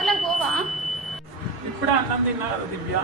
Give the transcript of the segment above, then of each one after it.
సవర్లకు పోవా? ఇప్పుడే అన్నం తిన్నా కదా దివ్య,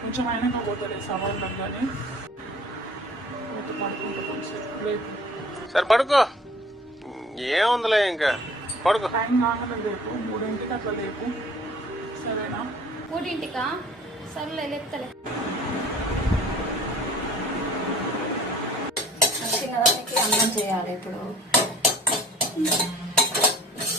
కొంచెం అయినా పోతుంది సవర్లకు కానీ పడుకుంటా కొంచెం రేపు. సరే పడుకో, ఏముందిలే ఇంకా పడుకో. టైం కాగానే రేపు 3ంటికి అట్లా రేపు, సరేనా? 3ంటికా? సర్లే లేపుతలే. తినడానికి అన్నం చేయాలి ఇప్పుడు.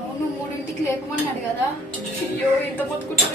అవును 3ంటికి లేపమన్నాడు కదా. అయ్యో ఇంత పొత్తుకుంటాడు.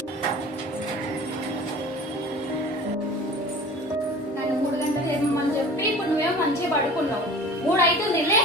నన్ను 3 గంటలు లేమని చెప్పి ఇప్పుడు నువ్వేమో మంచిగా పడుకున్నావు. 3 అవుతుంది, లే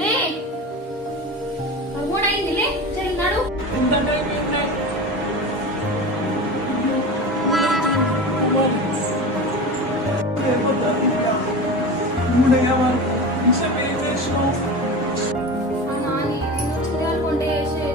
లే. 3 అయింది, లే చెల్లినాడు. ఎంత టైం ఏంటి?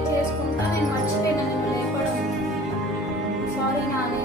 చేసుకుంటా, నేను మర్చిపోయినా నేను లేపడం. సారీ నాని.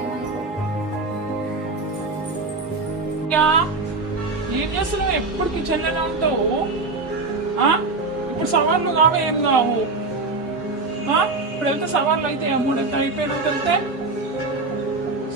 ఏం చేస్తున్నావు? ఎప్పుడు కిచెన్లోనే ఉంటావు. ఇప్పుడు సవాళ్ళు కావే, ఏం కావు. ఇప్పుడు వెళ్తే సవాళ్ళు అయితే 3 అయిపోయినా వెళ్తే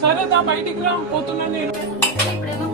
సరే దా బయటికి రా, పోతున్నా నేను. ఇప్పుడేమో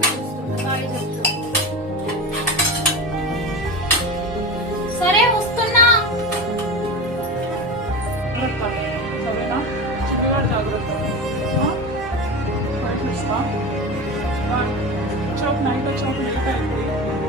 సరే వస్తున్నా. సరేనా? చిన్నగాడు జాగ్రత్త. బయట వస్తా. చౌక్ నైట్ చౌక్ లేట్ అయింది,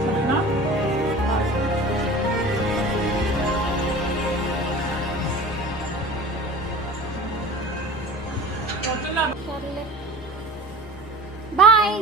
సరేనా? సర్లే బాయ్.